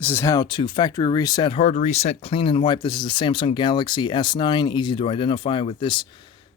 This is how to factory reset, hard reset, clean and wipe. This is the Samsung Galaxy S9, easy to identify with this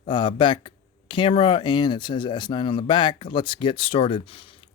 back camera, and it says S9 on the back. Let's get started.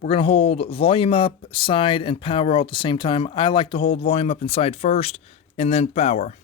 We're going to hold volume up, side, and power all at the same time. I like to hold volume up and side first, and then power.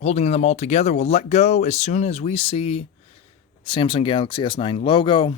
Holding them all together, we'll let go as soon as we see Samsung Galaxy S9 logo,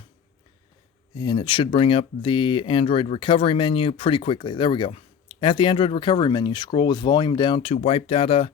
and it should bring up the Android recovery menu pretty quickly. There we go. At the Android recovery menu, scroll with volume down to wipe data,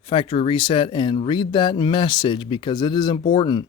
factory reset, and read that message because it is important.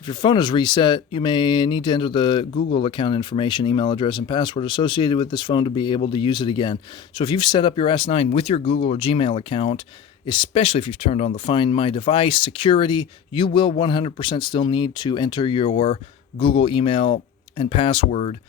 If your phone is reset, you may need to enter the Google account information, email address, and password associated with this phone to be able to use it again. So if you've set up your S9 with your Google or Gmail account, especially if you've turned on the Find My Device security, you will 100% still need to enter your Google email and password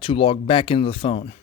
to log back into the phone.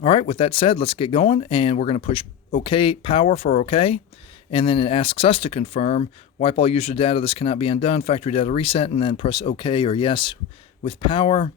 All right, with that said, let's get going, and we're going to push OK, power for OK, and then it asks us to confirm, wipe all user data, this cannot be undone, factory data reset, and then press OK or yes with power,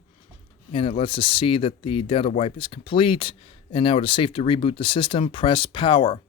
and it lets us see that the data wipe is complete, and now it is safe to reboot the system. Press power.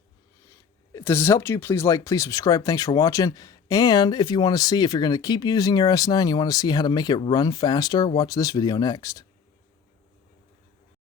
If this has helped you, please like, please subscribe. Thanks for watching. And if you want to see, if you're going to keep using your S9, you want to see how to make it run faster, watch this video next.